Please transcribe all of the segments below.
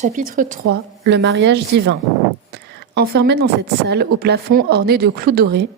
Chapitre 3. Le mariage divin. Enfermé dans cette salle au plafond orné de clous dorés,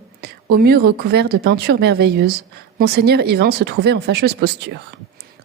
aux murs recouverts de peintures merveilleuses, Monseigneur Yvain se trouvait en fâcheuse posture.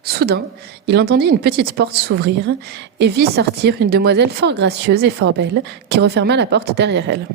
Soudain, il entendit une petite porte s'ouvrir et vit sortir une demoiselle fort gracieuse et fort belle qui referma la porte derrière elle.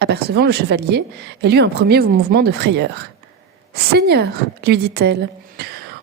Apercevant le chevalier, elle eut un premier mouvement de frayeur. « Seigneur, lui dit-elle,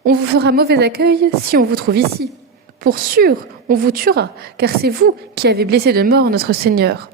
on vous fera mauvais accueil si on vous trouve ici. Pour sûr, on vous tuera, car c'est vous qui avez blessé de mort notre Seigneur.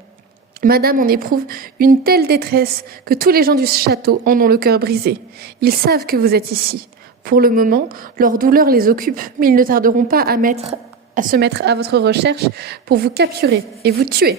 Madame en éprouve une telle détresse que tous les gens du château en ont le cœur brisé. Ils savent que vous êtes ici. Pour le moment, leur douleur les occupe, mais ils ne tarderont pas à se mettre à votre recherche pour vous capturer et vous tuer.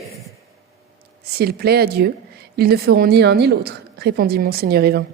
S'il plaît à Dieu, ils ne feront ni l'un ni l'autre, répondit Monseigneur Yvain.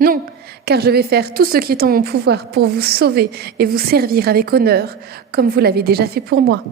Non, car je vais faire tout ce qui est en mon pouvoir pour vous sauver et vous servir avec honneur, comme vous l'avez déjà fait pour moi.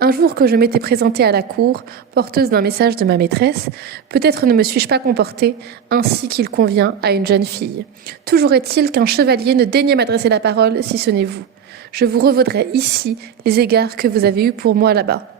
Un jour que je m'étais présentée à la cour, porteuse d'un message de ma maîtresse, peut-être ne me suis-je pas comportée ainsi qu'il convient à une jeune fille. Toujours est-il qu'un chevalier ne daignait m'adresser la parole si ce n'est vous. Je vous revaudrai ici les égards que vous avez eus pour moi là-bas.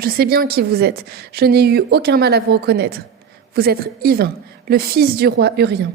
Je sais bien qui vous êtes, je n'ai eu aucun mal à vous reconnaître. Vous êtes Yvain, le fils du roi Urien.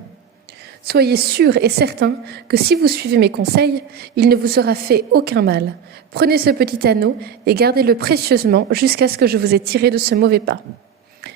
Soyez sûr et certain que si vous suivez mes conseils, il ne vous sera fait aucun mal. Prenez ce petit anneau et gardez-le précieusement jusqu'à ce que je vous ai tiré de ce mauvais pas.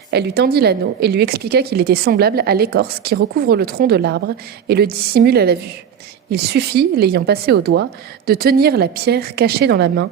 Elle lui tendit l'anneau et lui expliqua qu'il était semblable à l'écorce qui recouvre le tronc de l'arbre et le dissimule à la vue. Il suffit, l'ayant passé au doigt, de tenir la pierre cachée dans la main,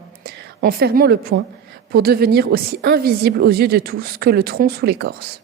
en fermant le poing, pour devenir aussi invisible aux yeux de tous que le tronc sous l'écorce.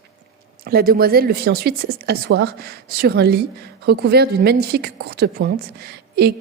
La demoiselle le fit ensuite asseoir sur un lit recouvert d'une magnifique courte pointe et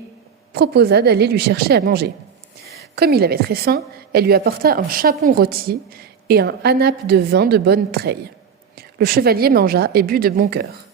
proposa d'aller lui chercher à manger. Comme il avait très faim, elle lui apporta un chapon rôti et un hanap de vin de bonne treille. Le chevalier mangea et but de bon cœur.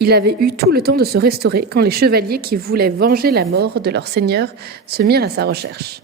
Il avait eu tout le temps de se restaurer quand les chevaliers qui voulaient venger la mort de leur seigneur se mirent à sa recherche.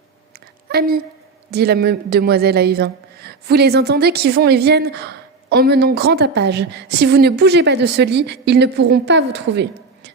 « Ami, dit la demoiselle à Yvain, vous les entendez qui vont et viennent en menant grand tapage. Si vous ne bougez pas de ce lit, ils ne pourront pas vous trouver.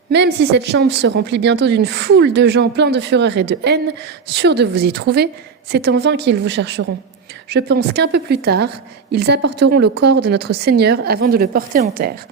Même si cette chambre se remplit bientôt d'une foule de gens pleins de fureur et de haine, sûrs de vous y trouver, c'est en vain qu'ils vous chercheront. Je pense qu'un peu plus tard, ils apporteront le corps de notre Seigneur avant de le porter en terre.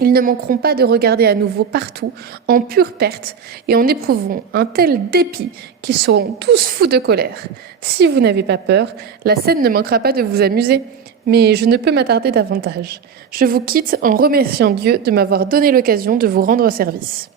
Ils ne manqueront pas de regarder à nouveau partout, en pure perte, et en éprouveront un tel dépit qu'ils seront tous fous de colère. Si vous n'avez pas peur, la scène ne manquera pas de vous amuser, mais je ne peux m'attarder davantage. Je vous quitte en remerciant Dieu de m'avoir donné l'occasion de vous rendre service.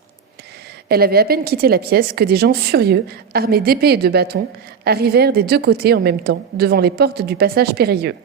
Elle avait à peine quitté la pièce que des gens furieux, armés d'épées et de bâtons, arrivèrent des deux côtés en même temps, devant les portes du passage Périlleux.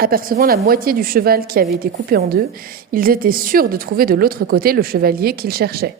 Apercevant la moitié du cheval qui avait été coupé en deux, ils étaient sûrs de trouver de l'autre côté le chevalier qu'ils cherchaient.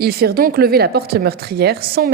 Ils firent donc lever la porte meurtrière sans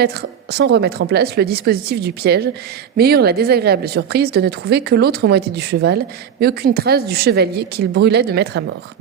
remettre en place le dispositif du piège, mais eurent la désagréable surprise de ne trouver que l'autre moitié du cheval, mais aucune trace du chevalier qu'ils brûlaient de mettre à mort.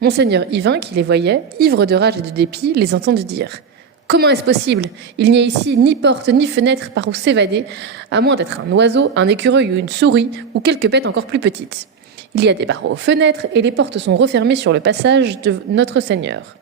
Monseigneur Yvain, qui les voyait, ivre de rage et de dépit, les entendit dire « Comment est-ce possible ? Il n'y a ici ni porte ni fenêtre par où s'évader, à moins d'être un oiseau, un écureuil ou une souris, ou quelque bête encore plus petite. Il y a des barreaux aux fenêtres et les portes sont refermées sur le passage de notre Seigneur.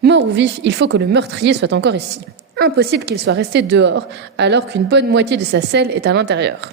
Mort ou vif, il faut que le meurtrier soit encore ici. Impossible qu'il soit resté dehors, alors qu'une bonne moitié de sa selle est à l'intérieur.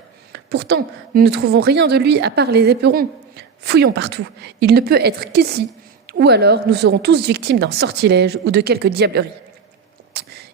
Pourtant, nous ne trouvons rien de lui à part les éperons. Fouillons partout, il ne peut être qu'ici, ou alors nous serons tous victimes d'un sortilège ou de quelque diablerie. »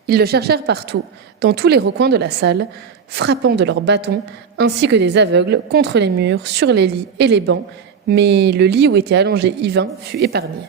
Ils le cherchèrent partout, dans tous les recoins de la salle, frappant de leurs bâtons, ainsi que des aveugles, contre les murs, sur les lits et les bancs, mais le lit où était allongé Yvain fut épargné.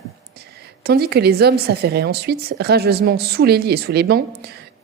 Tandis que les hommes s'affairaient ensuite, rageusement sous les lits et sous les bancs,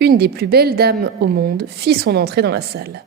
une des plus belles dames au monde fit son entrée dans la salle.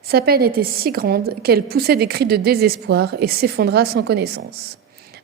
Sa peine était si grande qu'elle poussait des cris de désespoir et s'effondra sans connaissance.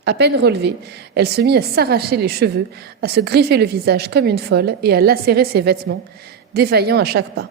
À peine relevée, elle se mit à s'arracher les cheveux, à se griffer le visage comme une folle et à lacérer ses vêtements, défaillant à chaque pas.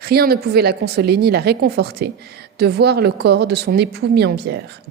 Rien ne pouvait la consoler ni la réconforter de voir le corps de son époux mis en bière.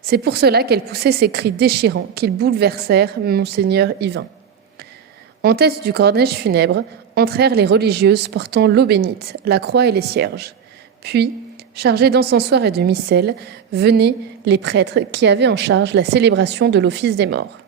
C'est pour cela qu'elle poussait ces cris déchirants qui bouleversèrent Monseigneur Yvain. En tête du cortège funèbre entrèrent les religieuses portant l'eau bénite, la croix et les cierges. Puis, chargés d'encensoirs et de missels, venaient les prêtres qui avaient en charge la célébration de l'office des morts.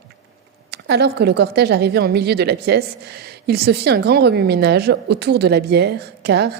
Alors que le cortège arrivait en milieu de la pièce, il se fit un grand remue-ménage autour de la bière, car,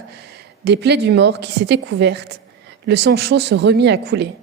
Des plaies du mort qui s'étaient couvertes, le sang chaud se remit à couler.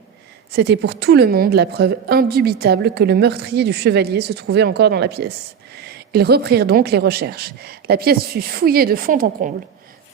C'était pour tout le monde la preuve indubitable que le meurtrier du chevalier se trouvait encore dans la pièce. Ils reprirent donc les recherches. La pièce fut fouillée de fond en comble.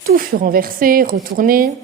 Tout fut renversé, retourné.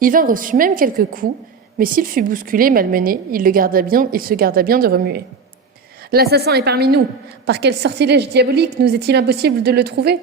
Yvain reçut même quelques coups, mais s'il fut bousculé, malmené, il se garda bien de remuer. « L'assassin est parmi nous. Par quel sortilège diabolique nous est-il impossible de le trouver ?»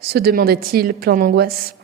se demandait-il, plein d'angoisse.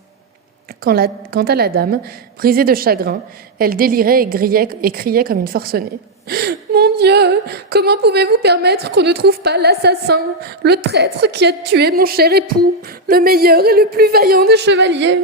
Quant à la dame, brisée de chagrin, elle délirait et criait comme une forcenée. « Mon Dieu, comment pouvez-vous permettre qu'on ne trouve pas l'assassin, le traître qui a tué mon cher époux, le meilleur et le plus vaillant des chevaliers ?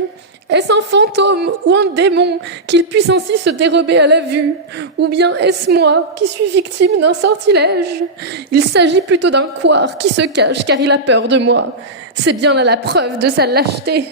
Est-ce un fantôme ou un démon qu'il puisse ainsi se dérober à la vue ? Ou bien est-ce moi qui suis victime d'un sortilège ? Il s'agit plutôt d'un couard qui se cache car il a peur de moi. C'est bien là la preuve de sa lâcheté.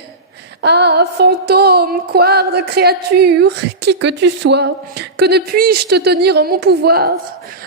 Ah, fantôme, couard de créature, qui que tu sois, que ne puis-je te tenir en mon pouvoir ?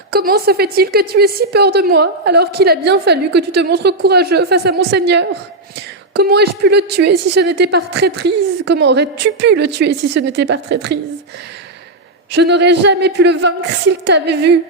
Comment se fait-il que tu aies si peur de moi, alors qu'il a bien fallu que tu te montres courageux face à mon Seigneur ? Comment ai-je pu le tuer si ce n'était par traîtrise ? Comment aurais-tu pu le tuer si ce n'était par traîtrise ? Je n'aurais jamais pu le vaincre s'il t'avait vu.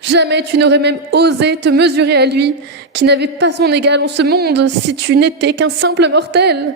Jamais tu n'aurais même osé te mesurer à lui, qui n'avait pas son égal en ce monde, si tu n'étais qu'un simple mortel. »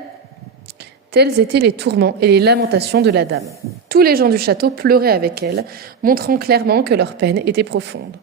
Tels étaient les tourments et les lamentations de la dame. Tous les gens du château pleuraient avec elle, montrant clairement que leur peine était profonde.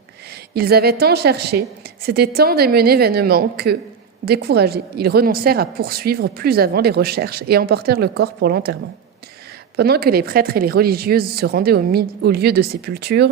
Ils avaient tant cherché, s'étaient tant démenés vainement que, découragés, ils renoncèrent à poursuivre plus avant les recherches et emportèrent le corps pour l'enterrement. Pendant que les prêtres et les religieuses se rendaient au lieu de sépulture,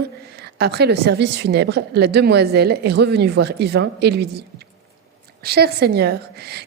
après le service funèbre, la demoiselle est revenue voir Yvain et lui dit « Cher Seigneur,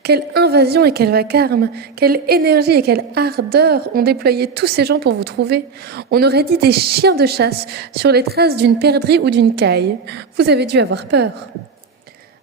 quelle invasion et quel vacarme, quelle énergie et quelle ardeur ont déployé tous ces gens pour vous trouver. On aurait dit des chiens de chasse sur les traces d'une perdrix ou d'une caille. Vous avez dû avoir peur. »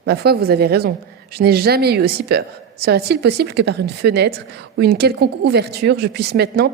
« Ma foi, vous avez raison. Je n'ai jamais eu aussi peur. Serait-il possible que par une fenêtre ou une quelconque ouverture, je puisse maintenant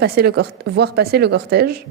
voir passer le cortège ?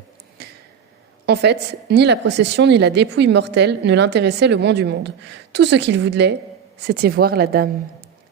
En fait, ni la procession ni la dépouille mortelle ne l'intéressaient le moins du monde. Tout ce qu'il voulait, c'était voir la dame.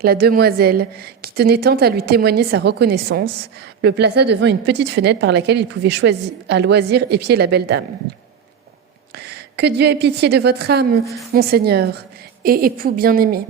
La demoiselle, qui tenait tant à lui témoigner sa reconnaissance, le plaça devant une petite fenêtre par laquelle il pouvait choisir à loisir épier la belle dame. « Que Dieu ait pitié de votre âme, monseigneur, et époux bien-aimé.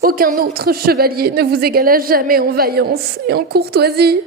Aucun autre chevalier ne vous égala jamais en vaillance et en courtoisie.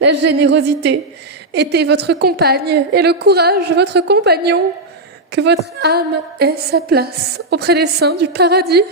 La générosité était votre compagne et le courage votre compagnon. Que votre âme ait sa place auprès des saints du paradis. »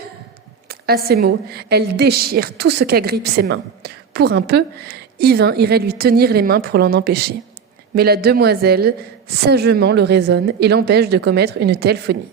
À ces mots, elle déchire tout ce qu'agrippent ses mains. Pour un peu, Yvain irait lui tenir les mains pour l'en empêcher. Mais la demoiselle, sagement, le raisonne et l'empêche de commettre une telle folie.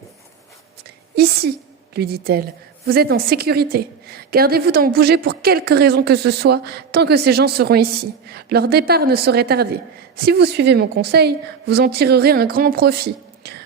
« Ici, lui dit-elle, vous êtes en sécurité. Gardez-vous d'en bouger pour quelque raison que ce soit, tant que ces gens seront ici. Leur départ ne saurait tarder. Si vous suivez mon conseil, vous en tirerez un grand profit.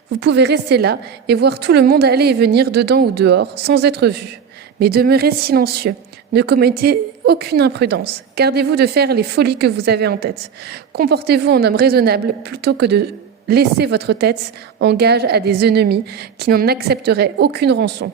Vous pouvez rester là et voir tout le monde aller et venir dedans ou dehors, sans être vu. Mais demeurez silencieux. Ne commettez aucune imprudence. Gardez-vous de faire les folies que vous avez en tête. Comportez-vous en homme raisonnable plutôt que de laisser votre tête en gage à des ennemis qui n'en accepteraient aucune rançon.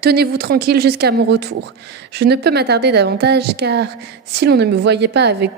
Tenez-vous tranquille jusqu'à mon retour. Je ne peux m'attarder davantage car si l'on ne me voyait pas avec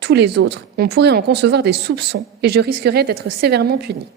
tous les autres, on pourrait en concevoir des soupçons et je risquerais d'être sévèrement punie. »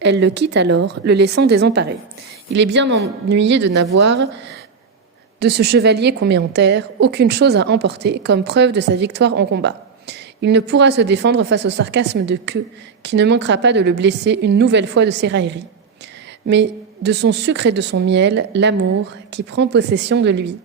Elle le quitte alors, le laissant désemparé. Il est bien ennuyé de n'avoir, de ce chevalier qu'on met en terre, aucune chose à emporter comme preuve de sa victoire en combat. Il ne pourra se défendre face au sarcasme de Queue, qui ne manquera pas de le blesser une nouvelle fois de ses railleries. Mais de son sucre et de son miel, l'amour, qui prend possession de lui,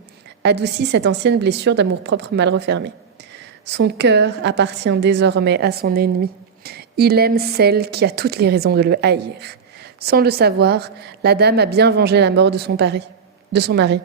adoucit cette ancienne blessure d'amour-propre mal refermée. Son cœur appartient désormais à son ennemi. Il aime celle qui a toutes les raisons de le haïr. Sans le savoir, la dame a bien vengé la mort de son mari.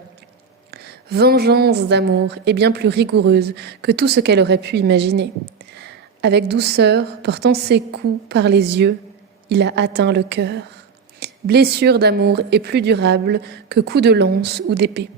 Vengeance d'amour est bien plus rigoureuse que tout ce qu'elle aurait pu imaginer. Avec douceur, portant ses coups par les yeux, il a atteint le cœur. Blessure d'amour est plus durable que coup de lance ou d'épée.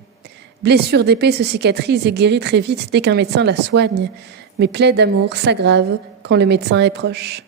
Blessure d'épée se cicatrise et guérit très vite dès qu'un médecin la soigne, mais plaie d'amour s'aggrave quand le médecin est proche.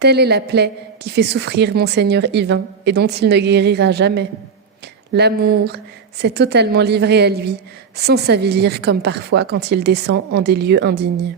Telle est la plaie qui fait souffrir monseigneur Yvain et dont il ne guérira jamais. L'amour s'est totalement livré à lui, sans s'avilir comme parfois quand il descend en des lieux indignes.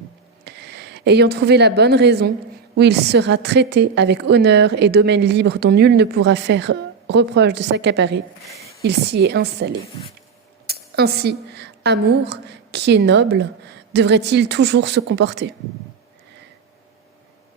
ayant trouvé la bonne raison, où il sera traité avec honneur et domaine libre dont nul ne pourra faire reproche de s'accaparer, il s'y est installé. Ainsi, Amour, qui est noble, devrait-il toujours se comporter.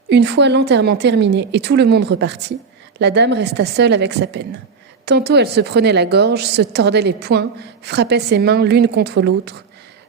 Une fois l'enterrement terminé et tout le monde reparti, la dame resta seule avec sa peine. Tantôt elle se prenait la gorge, se tordait les poings, frappait ses mains l'une contre l'autre.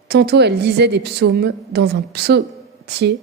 Tantôt elle lisait des psaumes dans un psautier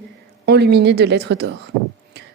enluminé de lettres d'or.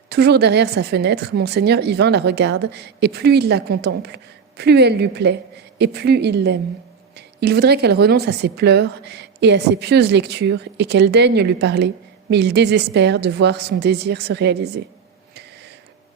Toujours derrière sa fenêtre, monseigneur Yvain la regarde, et plus il la contemple, plus elle lui plaît, et plus il l'aime. Il voudrait qu'elle renonce à ses pleurs et à ses pieuses lectures, et qu'elle daigne lui parler, mais il désespère de voir son désir se réaliser.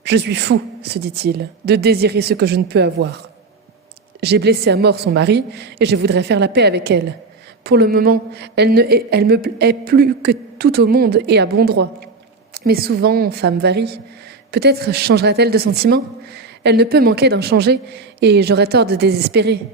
« Je suis fou, se dit-il, de désirer ce que je ne peux avoir. J'ai blessé à mort son mari, et je voudrais faire la paix avec elle. Pour le moment, elle me hait plus que tout au monde et à bon droit. Mais souvent, femme varie. Peut-être changera-t-elle de sentiment. Elle ne peut manquer d'en changer, et j'aurais tort de désespérer.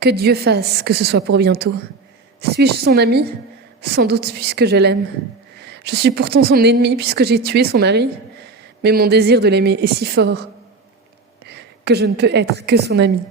Que Dieu fasse que ce soit pour bientôt. Suis-je son amie ? Sans doute, puisque je l'aime. Je suis pourtant son ennemi, puisque j'ai tué son mari. Mais mon désir de l'aimer est si fort que je ne peux être que son amie.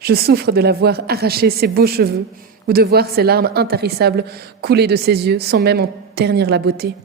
Je souffre de la voir arracher ses beaux cheveux ou de voir ses larmes intarissables couler de ses yeux sans même en ternir la beauté.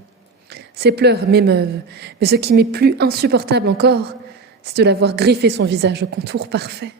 Ses pleurs m'émeuvent, mais ce qui m'est plus insupportable encore, c'est de la voir griffer son visage au contour parfait,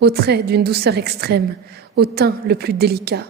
aux traits d'une douceur extrême, au teint le plus délicat.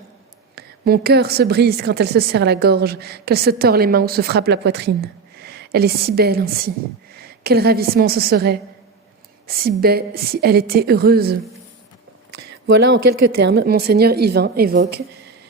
Mon cœur se brise quand elle se serre la gorge, qu'elle se tord les mains ou se frappe la poitrine. Elle est si belle ainsi. Quel ravissement ce serait si elle était heureuse. Voilà en quelques termes, monseigneur Yvain évoque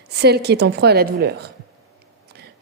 celle qui est en proie à la douleur.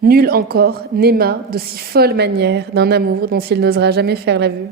Nul encore n'aima de si folle manière d'un amour dont il n'osera jamais faire la vue.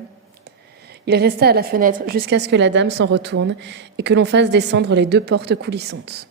Il resta à la fenêtre jusqu'à ce que la dame s'en retourne et que l'on fasse descendre les 2 portes coulissantes.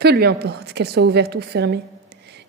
Peu lui importe qu'elles soient ouvertes ou fermées.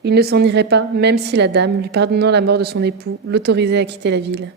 Il ne s'en irait pas, même si la dame, lui pardonnant la mort de son époux, l'autorisait à quitter la ville.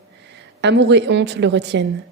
Amour et honte le retiennent.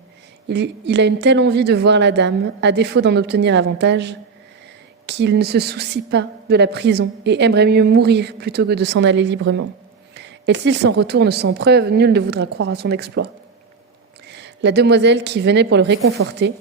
Il a une telle envie de voir la dame, à défaut d'en obtenir avantage, qu'il ne se soucie pas de la prison et aimerait mieux mourir plutôt que de s'en aller librement. Et s'il s'en retourne sans preuve, nul ne voudra croire à son exploit. La demoiselle qui venait pour le réconforter,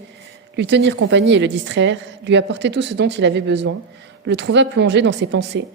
lui tenir compagnie et le distraire, lui apporter tout ce dont il avait besoin, le trouva plongé dans ses pensées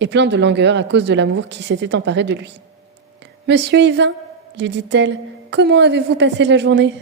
et plein de langueur à cause de l'amour qui s'était emparé de lui. « Monsieur Yvain, lui dit-elle, comment avez-vous passé la journée ?»«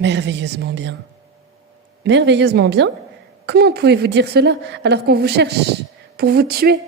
Merveilleusement bien. »« Merveilleusement bien ? Comment pouvez-vous dire cela alors qu'on vous cherche pour vous tuer,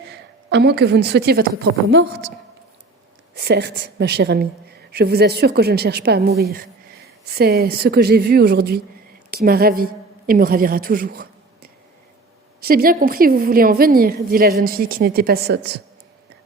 à moins que vous ne souhaitiez votre propre mort ?»« Certes, ma chère amie, je vous assure que je ne cherche pas à mourir. C'est ce que j'ai vu aujourd'hui qui m'a ravie et me ravira toujours. » « J'ai bien compris, vous voulez en venir, dit la jeune fille qui n'était pas sotte.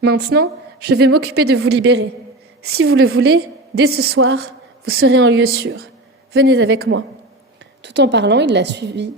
Maintenant, je vais m'occuper de vous libérer. Si vous le voulez, dès ce soir, vous serez en lieu sûr. Venez avec moi. Tout en parlant, il la suivit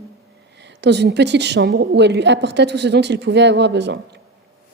dans une petite chambre où elle lui apporta tout ce dont il pouvait avoir besoin.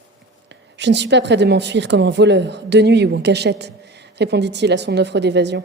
« Je ne suis pas prêt de m'enfuir comme un voleur, de nuit ou en cachette, répondit-il à son offre d'évasion.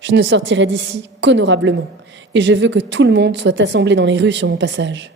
Je ne sortirai d'ici qu'honorablement, et je veux que tout le monde soit assemblé dans les rues sur mon passage. »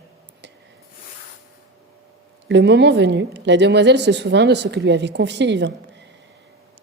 Le moment venu, la demoiselle se souvint de ce que lui avait confié Yvain.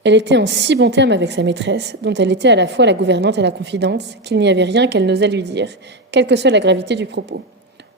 Elle était en si bons termes avec sa maîtresse, dont elle était à la fois la gouvernante et la confidente, qu'il n'y avait rien qu'elle n'osait lui dire, quelle que soit la gravité du propos.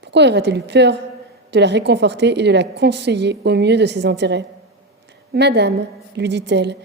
Pourquoi aurait-elle eu peur de la réconforter et de la conseiller au mieux de ses intérêts ? « Madame, lui dit-elle,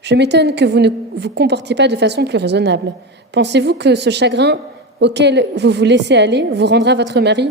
je m'étonne que vous ne vous comportiez pas de façon plus raisonnable. Pensez-vous que ce chagrin auquel vous vous laissez aller vous rendra votre mari ? »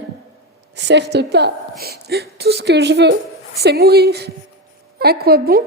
« Certes pas. Tout ce que je veux, c'est mourir. À quoi bon ?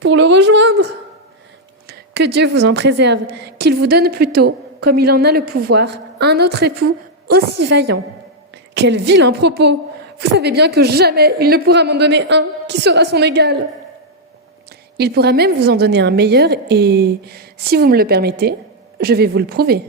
Pour le rejoindre. Que Dieu vous en préserve, qu'il vous donne plutôt, comme il en a le pouvoir, un autre époux aussi vaillant. Quel vilain propos ! Vous savez bien que jamais il ne pourra m'en donner un qui sera son égal. Il pourra même vous en donner un meilleur et, si vous me le permettez, je vais vous le prouver.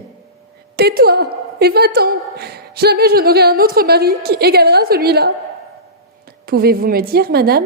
Tais-toi et va-t'en. Jamais je n'aurai un autre mari qui égalera celui-là. Pouvez-vous me dire, madame,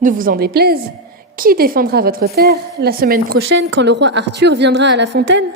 ne vous en déplaise, qui défendra votre père la semaine prochaine quand le roi Arthur viendra à la fontaine ?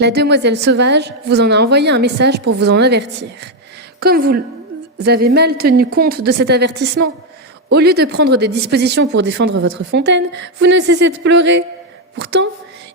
La demoiselle sauvage vous en a envoyé un message pour vous en avertir. Comme vous avez mal tenu compte de cet avertissement, Au lieu de prendre des dispositions pour défendre votre fontaine, vous ne cessez de pleurer. Pourtant,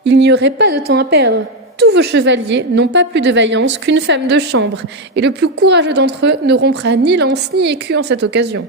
il n'y aurait pas de temps à perdre. Tous vos chevaliers n'ont pas plus de vaillance qu'une femme de chambre, et le plus courageux d'entre eux ne rompra ni lance ni écu en cette occasion.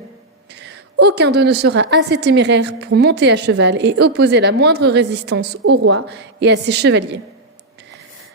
Aucun d'eux ne sera assez téméraire pour monter à cheval et opposer la moindre résistance au roi et à ses chevaliers.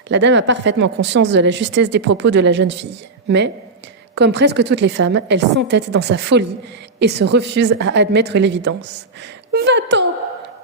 La dame a parfaitement conscience de la justesse des propos de la jeune fille, mais, comme presque toutes les femmes, elle s'entête dans sa folie et se refuse à admettre l'évidence. « Va-t'en !»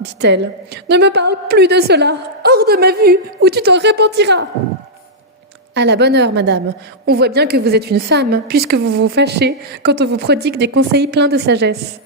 dit-elle. « Ne me parle plus de cela, hors de ma vue, ou tu t'en repentiras !» « À la bonne heure, madame. On voit bien que vous êtes une femme, puisque vous vous fâchez quand on vous prodigue des conseils pleins de sagesse. »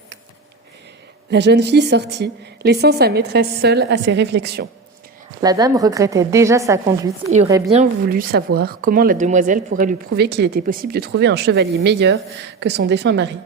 La jeune fille sortit, laissant sa maîtresse seule à ses réflexions. La dame regrettait déjà sa conduite et aurait bien voulu savoir comment la demoiselle pourrait lui prouver qu'il était possible de trouver un chevalier meilleur que son défunt mari.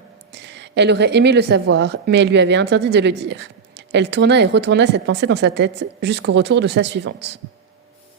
Elle aurait aimé le savoir, mais elle lui avait interdit de le dire. Elle tourna et retourna cette pensée dans sa tête jusqu'au retour de sa suivante.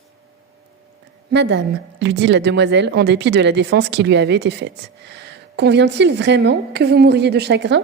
« Madame, lui dit la demoiselle en dépit de la défense qui lui avait été faite, convient-il vraiment que vous mouriez de chagrin ?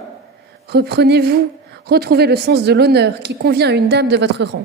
Reprenez-vous, retrouvez le sens de l'honneur qui convient à une dame de votre rang.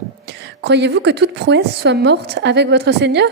Croyez-vous que toute prouesse soit morte avec votre Seigneur ?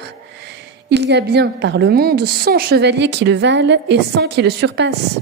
Il y a bien par le monde 100 chevaliers qui le valent et 100 qui le surpassent.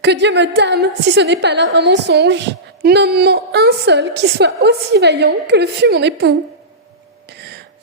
Que Dieu me damne si ce n'est pas là un mensonge. Nomme-moi un seul qui soit aussi vaillant que le fut mon époux.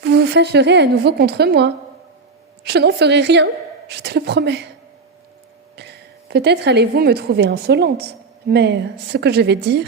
Vous vous fâcherez à nouveau contre moi. Je n'en ferai rien, je te le promets. Peut-être allez-vous me trouver insolente, mais ce que je vais dire,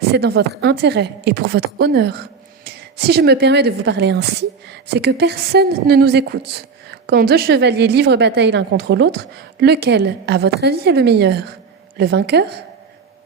c'est dans votre intérêt et pour votre honneur. Si je me permets de vous parler ainsi, c'est que personne ne nous écoute. Quand 2 chevaliers livrent bataille l'un contre l'autre, lequel, à votre avis, est le meilleur ? Le vainqueur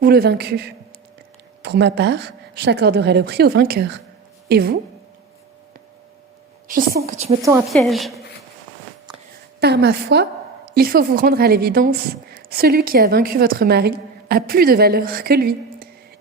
ou le vaincu ? Pour ma part, j'accorderai le prix au vainqueur. Et vous ? Je sens que tu me tends un piège. Par ma foi, il faut vous rendre à l'évidence. Celui qui a vaincu votre mari a plus de valeur que lui.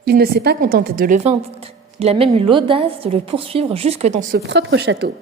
Il ne s'est pas contenté de le vaincre. Il a même eu l'audace de le poursuivre jusque dans ce propre château.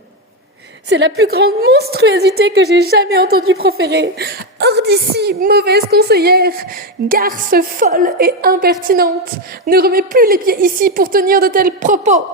C'est la plus grande monstruosité que j'ai jamais entendue proférer. Hors d'ici, mauvaise conseillère, garce folle et impertinente. Ne remets plus les pieds ici pour tenir de tels propos.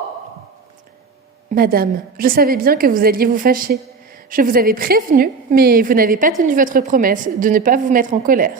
Madame, je savais bien que vous alliez vous fâcher. Je vous avais prévenu, mais vous n'avez pas tenu votre promesse de ne pas vous mettre en colère.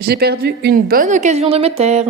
J'ai perdu une bonne occasion de me taire.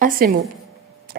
À ces mots,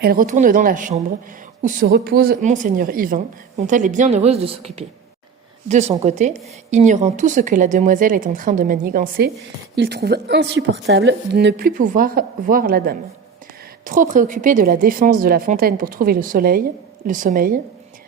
elle retourne dans la chambre où se repose Monseigneur Yvain, dont elle est bien heureuse de s'occuper. De son côté, ignorant tout ce que la demoiselle est en train de manigancer, il trouve insupportable de ne plus pouvoir voir la dame. Trop préoccupée de la défense de la fontaine pour trouver le sommeil,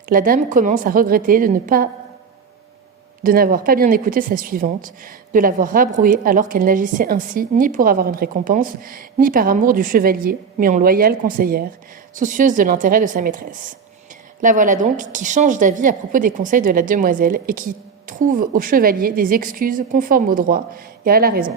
la dame commence à regretter de n'avoir pas bien écouté sa suivante, de l'avoir rabrouée alors qu'elle n'agissait ainsi ni pour avoir une récompense, ni par amour du chevalier, mais en loyale conseillère, soucieuse de l'intérêt de sa maîtresse. La voilà donc qui change d'avis à propos des conseils de la demoiselle et qui trouve au chevalier des excuses conformes au droit et à la raison.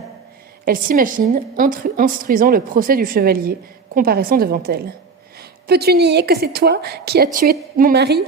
Elle s'imagine instruisant le procès du chevalier, comparaissant devant elle. « Peux-tu nier que c'est toi qui as tué mon mari ? » ?»«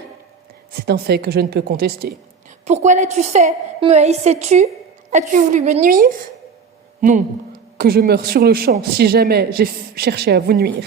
C'est un fait que je ne peux contester. »« Pourquoi l'as-tu fait ? Me haïssais-tu ? As-tu voulu me nuire ? » ?»« Non, que je meure sur le champ si jamais j'ai cherché à vous nuire. » »«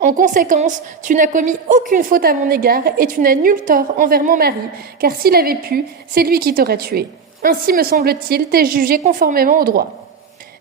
En conséquence, tu n'as commis aucune faute à mon égard et tu n'as nul tort envers mon mari, car s'il avait pu, c'est lui qui t'aurait tué. Ainsi, me semble-t-il, t'es jugé conformément au droit. »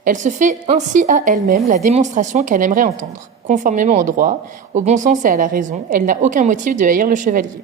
Elle se fait ainsi à elle-même la démonstration qu'elle aimerait entendre. Conformément au droit, au bon sens et à la raison, elle n'a aucun motif de haïr le chevalier.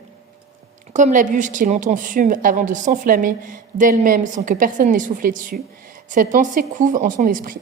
Comme la bûche qui longtemps fume avant de s'enflammer d'elle-même sans que personne n'ait soufflé dessus, cette pensée couve en son esprit.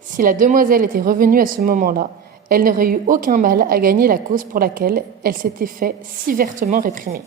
Si la demoiselle était revenue à ce moment-là, elle n'aurait eu aucun mal à gagner la cause pour laquelle elle s'était fait si vertement réprimer.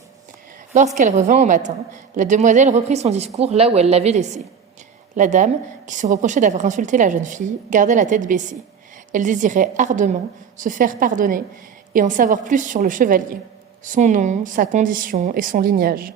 Lorsqu'elle revint au matin, la demoiselle reprit son discours là où elle l'avait laissé. La dame, qui se reprochait d'avoir insulté la jeune fille, gardait la tête baissée. Elle désirait ardemment se faire pardonner et en savoir plus sur le chevalier, son nom, sa condition et son lignage.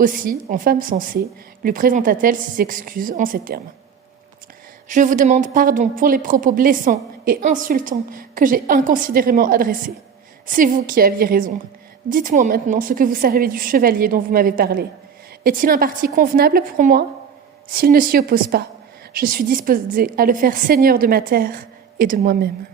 Aussi, en femme sensée, lui présenta-t-elle ses excuses en ces termes. « Je vous demande pardon pour les propos blessants et insultants que j'ai inconsidérément adressés. C'est vous qui aviez raison. Dites-moi maintenant ce que vous savez du chevalier dont vous m'avez parlé. Est-il un parti convenable pour moi ? S'il ne s'y oppose pas, Je suis disposée à le faire seigneur de ma terre et de moi-même.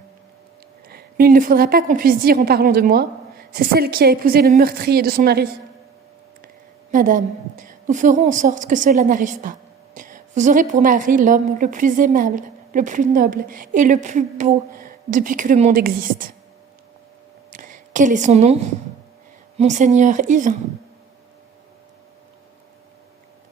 Mais il ne faudra pas qu'on puisse dire en parlant de moi, c'est celle qui a épousé le meurtrier de son mari. Madame, nous ferons en sorte que cela n'arrive pas. Vous aurez pour mari l'homme le plus aimable, le plus noble et le plus beau depuis que le monde existe. Quel est son nom ? Monseigneur Yvain.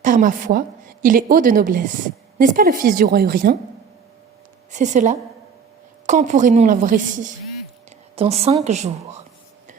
Par ma foi, il est haut de noblesse. N'est-ce pas le fils du roi Urien ? C'est cela ? Quand pourrez-nous l'avoir ici ? Dans 5 jours.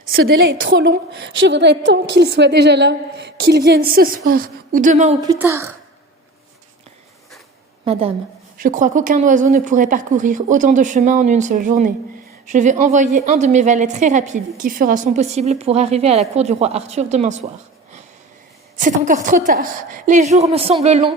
Ce délai est trop long. Je voudrais tant qu'il soit déjà là, qu'il vienne ce soir ou demain au plus tard. Madame, je crois qu'aucun oiseau ne pourrait parcourir autant de chemin en une seule journée. Je vais envoyer un de mes valets très rapide qui fera son possible pour arriver à la cour du roi Arthur demain soir. C'est encore trop tard. Les jours me semblent longs.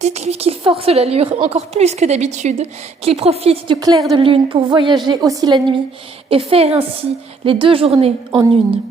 Dites-lui qu'il force l'allure encore plus que d'habitude, qu'il profite du clair de lune pour voyager aussi la nuit et faire ainsi les 2 journées en une.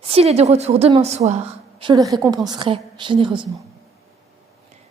S'il est de retour demain soir, je le récompenserai généreusement.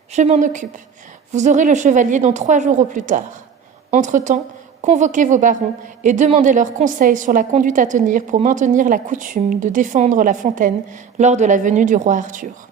Je m'en occupe. Vous aurez le chevalier dans 3 jours au plus tard. Entre-temps, convoquez vos barons et demandez leurs conseils sur la conduite à tenir pour maintenir la coutume de défendre la fontaine lors de la venue du roi Arthur.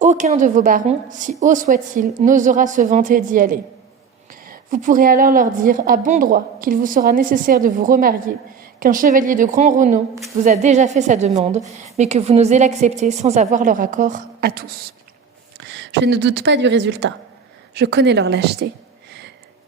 Aucun de vos barons, si haut soit-il, n'osera se vanter d'y aller. Vous pourrez alors leur dire à bon droit qu'il vous sera nécessaire de vous remarier, qu'un chevalier de grand renom vous a déjà fait sa demande, mais que vous n'osez l'accepter sans avoir leur accord à tous. Je ne doute pas du résultat. Je connais leur lâcheté.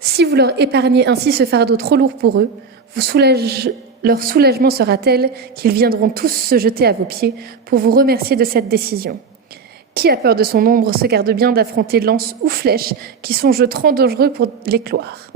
Si vous leur épargnez ainsi ce fardeau trop lourd pour eux, leur soulagement sera tel qu'ils viendront tous se jeter à vos pieds pour vous remercier de cette décision. Qui a peur de son ombre se garde bien d'affronter lance ou flèche qui sont jeux trop dangereux pour les couards.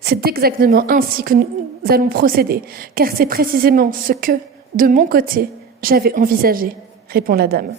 C'est exactement ainsi que nous allons procéder, car c'est précisément ce que, de mon côté, j'avais envisagé, répond la dame.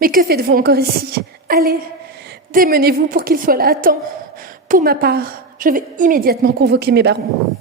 Mais que faites-vous encore ici ? Allez, démenez-vous pour qu'il soit là à temps. Pour ma part, je vais immédiatement convoquer mes barons.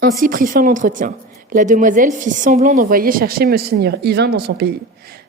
Ainsi prit fin l'entretien. La demoiselle fit semblant d'envoyer chercher Monseigneur Yvain dans son pays.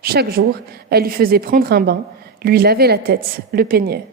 Chaque jour, elle lui faisait prendre un bain, lui lavait la tête, le peignait.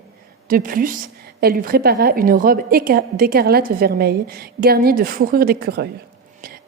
De plus, elle lui prépara une robe d'écarlate vermeille, garnie de fourrure d'écureuil.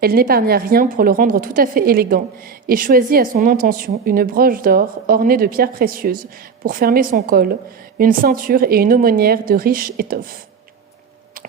Elle n'épargna rien pour le rendre tout à fait élégant et choisit à son intention une broche d'or ornée de pierres précieuses pour fermer son col, une ceinture et une aumônière de riche étoffe.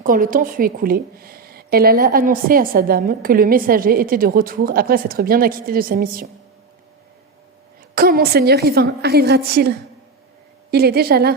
Quand le temps fut écoulé, elle alla annoncer à sa dame que le messager était de retour après s'être bien acquitté de sa mission. « Quand Monseigneur Yvain arrivera-t-il ? Il est déjà là. »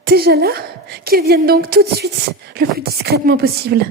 « Déjà là ? Qu'il vienne donc tout de suite, le plus discrètement possible.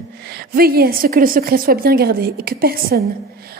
Veillez à ce que le secret soit bien gardé et que personne,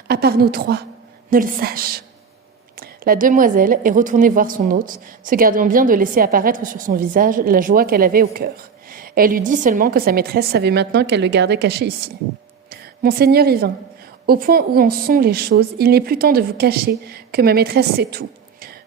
à part nous 3, ne le sache. » La demoiselle est retournée voir son hôte, se gardant bien de laisser apparaître sur son visage la joie qu'elle avait au cœur. Elle lui dit seulement que sa maîtresse savait maintenant qu'elle le gardait caché ici. « Monseigneur Yvain, au point où en sont les choses, il n'est plus temps de vous cacher que ma maîtresse sait tout.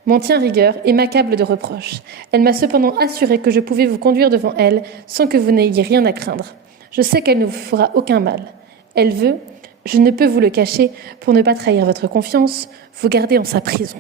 M'en tient rigueur et m'accable de reproches. Elle m'a cependant assuré que je pouvais vous conduire devant elle sans que vous n'ayez rien à craindre. Je sais qu'elle ne vous fera aucun mal. Elle veut, je ne peux vous le cacher, pour ne pas trahir votre confiance, vous garder en sa prison.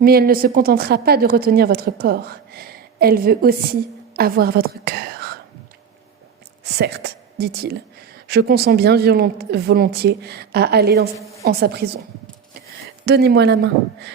Mais elle ne se contentera pas de retenir votre corps. Elle veut aussi avoir votre cœur. Certes, dit-il, je consens bien volontiers à aller en sa prison. Donnez-moi la main,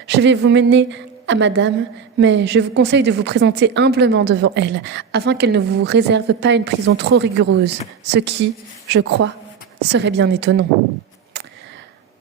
je vais vous mener à madame, mais je vous conseille de vous présenter humblement devant elle, afin qu'elle ne vous réserve pas une prison trop rigoureuse, ce qui, je crois, serait bien étonnant.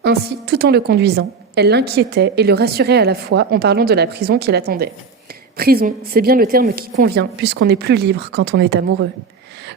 Ainsi, tout en le conduisant, elle l'inquiétait et le rassurait à la fois en parlant de la prison qui l'attendait. Prison, c'est bien le terme qui convient, puisqu'on n'est plus libre quand on est amoureux.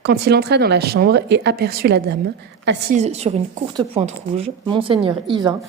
Quand il entra dans la chambre et aperçut la dame, assise sur une courte pointe rouge, Monseigneur Yvain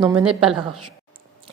n'en menait pas large.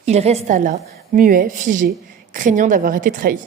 Il resta là, muet, figé, craignant d'avoir été trahi.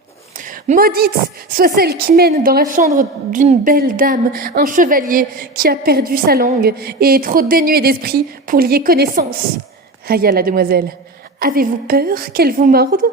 « Maudite soit celle qui mène dans la chambre d'une belle dame un chevalier qui a perdu sa langue et est trop dénué d'esprit pour lier connaissance !» railla la demoiselle. « Avez-vous peur qu'elle vous morde ?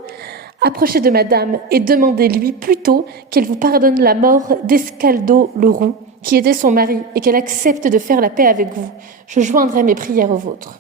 Approchez de madame et demandez-lui plutôt qu'elle vous pardonne la mort d'Escaldo le Roux, qui était son mari, et qu'elle accepte de faire la paix avec vous. Je joindrai mes prières aux vôtres. »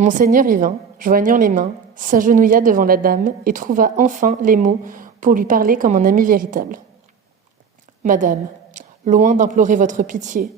Monseigneur Yvain, joignant les mains, s'agenouilla devant la dame et trouva enfin les mots pour lui parler comme un ami véritable. « Madame, loin d'implorer votre pitié,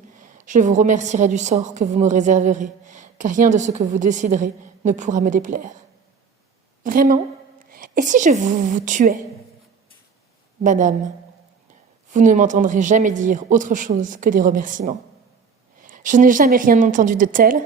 je vous remercierai du sort que vous me réserverez, car rien de ce que vous déciderez ne pourra me déplaire. »« Vraiment ? Et si je vous tuais ?»« Madame, vous ne m'entendrez jamais dire autre chose que des remerciements. Je n'ai jamais rien entendu de tel.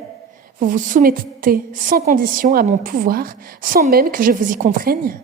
Vous vous soumettez sans condition à mon pouvoir, sans même que je vous y contraigne ?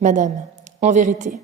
Madame, en vérité,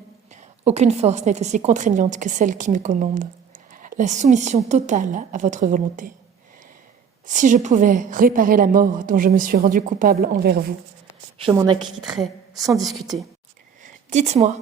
aucune force n'est aussi contraignante que celle qui me commande. La soumission totale à votre volonté. Si je pouvais réparer la mort dont je me suis rendu coupable envers vous, je m'en acquitterais sans discuter. Dites-moi,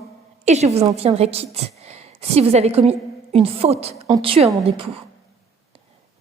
et je vous en tiendrai quitte, si vous avez commis une faute en tuant mon époux.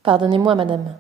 Pardonnez-moi, madame,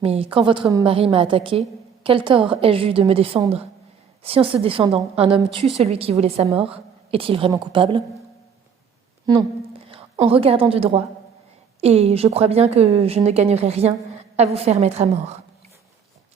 mais quand votre mari m'a attaqué, quel tort ai-je eu de me défendre ? Si en se défendant, un homme tue celui qui voulait sa mort, est-il vraiment coupable ? Non, en regardant du droit, et je crois bien que je ne gagnerai rien à vous faire mettre à mort.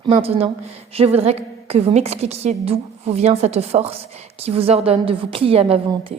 Maintenant, je voudrais que vous m'expliquiez d'où vous vient cette force qui vous ordonne de vous plier à ma volonté.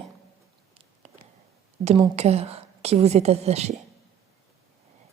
De mon cœur qui vous est attaché.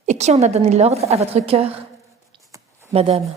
Et qui en a donné l'ordre à votre cœur ? Madame,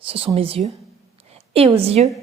ce sont mes yeux, et aux yeux,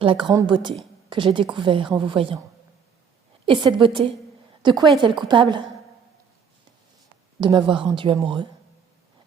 la grande beauté que j'ai découverte en vous voyant. Et cette beauté, de quoi est-elle coupable ? De m'avoir rendu amoureux.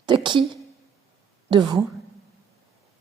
De qui ? De vous ?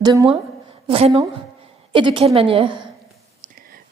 De moi ? Vraiment ? Et de quelle manière ?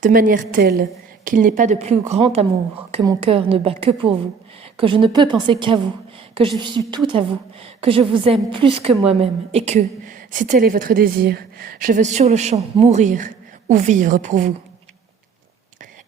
De manière telle qu'il n'est pas de plus grand amour, que mon cœur ne bat que pour vous, que je ne peux penser qu'à vous, que je suis tout à vous, que je vous aime plus que moi-même, et que, si tel est votre désir, je veux sur-le-champ mourir ou vivre pour vous.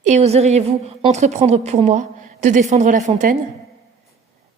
Et oseriez-vous entreprendre pour moi de défendre La Fontaine ?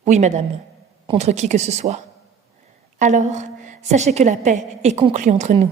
Oui, madame, contre qui que ce soit. Alors, sachez que la paix est conclue entre nous.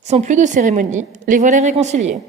Sans plus de cérémonie, les voilà réconciliés.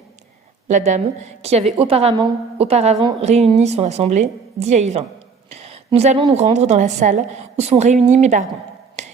La dame, qui avait auparavant réuni son assemblée, dit à Yvain : « Nous allons nous rendre dans la salle où sont réunis mes barons.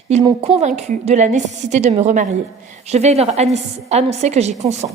Ils m'ont convaincu de la nécessité de me remarier. Je vais leur annoncer que j'y consens.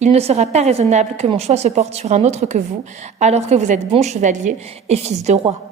Il ne sera pas raisonnable que mon choix se porte sur un autre que vous, alors que vous êtes bon chevalier et fils de roi. »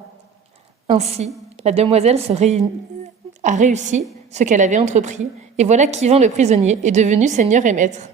Ainsi, la demoiselle a réussi ce qu'elle avait entrepris, et voilà qu'Yvain le prisonnier est devenu seigneur et maître.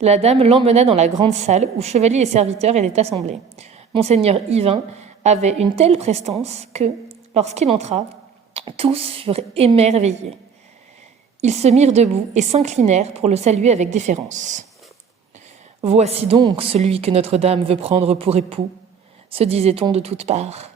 La dame l'emmena dans la grande salle où chevaliers et serviteurs étaient assemblés. Monseigneur Yvain avait une telle prestance que, lorsqu'il entra, tous furent émerveillés. Ils se mirent debout et s'inclinèrent pour le saluer avec déférence. « Voici donc celui que Notre-Dame veut prendre pour époux », se disait-on de toutes parts.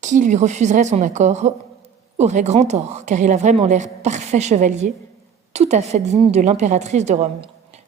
Qui lui refuserait son accord aurait grand tort, car il a vraiment l'air parfait chevalier, tout à fait digne de l'impératrice de Rome.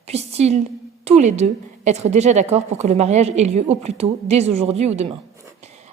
Puissent-ils, tous les deux, être déjà d'accord pour que le mariage ait lieu au plus tôt, dès aujourd'hui ou demain ?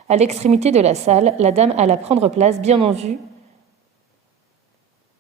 À l'extrémité de la salle, la dame alla prendre place bien en vue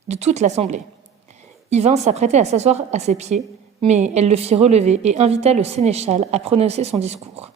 de toute l'assemblée. Yvain s'apprêtait à s'asseoir à ses pieds, mais elle le fit relever et invita le sénéchal à prononcer son discours.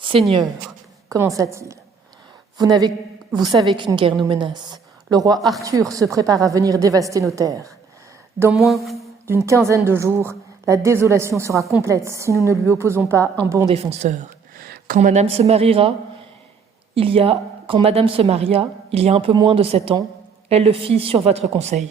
« Seigneur, commença-t-il, vous savez qu'une guerre nous menace. Le roi Arthur se prépare à venir dévaster nos terres. Dans moins d'une quinzaine de jours, la désolation sera complète si nous ne lui opposons pas un bon défenseur. Quand Madame se maria, il y a un peu moins de 7 ans, elle le fit sur votre conseil.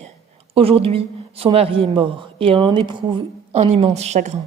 Aujourd'hui, son mari est mort et elle en éprouve un immense chagrin.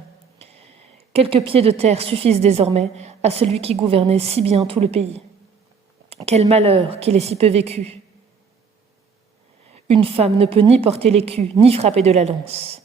Quelques pieds de terre suffisent désormais à celui qui gouvernait si bien tout le pays. Quel malheur qu'il ait si peu vécu. Une femme ne peut ni porter l'écu, ni frapper de la lance.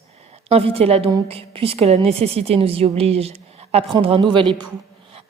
Invitez-la donc, puisque la nécessité nous y oblige, à prendre un nouvel époux,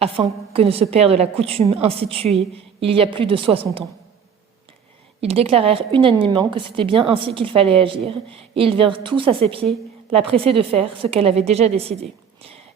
afin que ne se perde la coutume instituée il y a plus de 60 ans. » Ils déclarèrent unanimement que c'était bien ainsi qu'il fallait agir, et ils vinrent tous à ses pieds, la presser de faire ce qu'elle avait déjà décidé.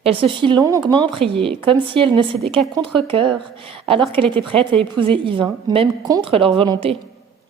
Elle se fit longuement prier, comme si elle ne cédait qu'à contre-cœur, alors qu'elle était prête à épouser Yvain, même contre leur volonté.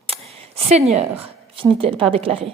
« Seigneur, finit-elle par déclarer,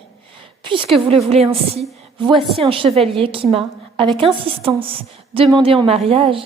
puisque vous le voulez ainsi, voici un chevalier qui m'a, avec insistance, demandé en mariage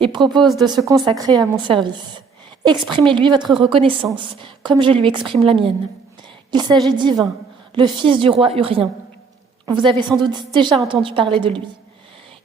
et propose de se consacrer à mon service. Exprimez-lui votre reconnaissance, comme je lui exprime la mienne. Il s'agit d'Yvain, le fils du roi Urien. Vous avez sans doute déjà entendu parler de lui.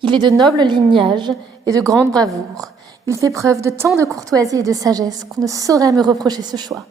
Il est de noble lignage et de grande bravoure. Il fait preuve de tant de courtoisie et de sagesse qu'on ne saurait me reprocher ce choix. »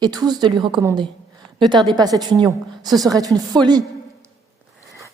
Et tous de lui recommander. « Ne tardez pas cette union, ce serait une folie !»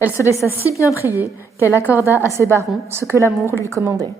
Elle se laissa si bien prier qu'elle accorda à ses barons ce que l'amour lui commandait.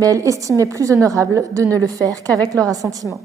Mais elle estimait plus honorable de ne le faire qu'avec leur assentiment.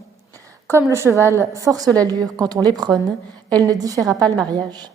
Comme le cheval force l'allure quand on l'éperonne, elle ne différa pas le mariage.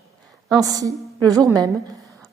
Ainsi, le jour même,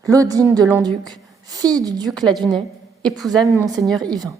Laudine de Landuc, fille du duc Ladunais, épousa monseigneur Yvain.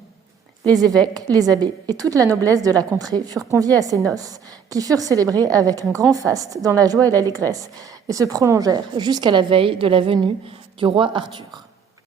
Les évêques, les abbés et toute la noblesse de la contrée furent conviés à ces noces, qui furent célébrées avec un grand faste dans la joie et l'allégresse, et se prolongèrent jusqu'à la veille de la venue du roi Arthur.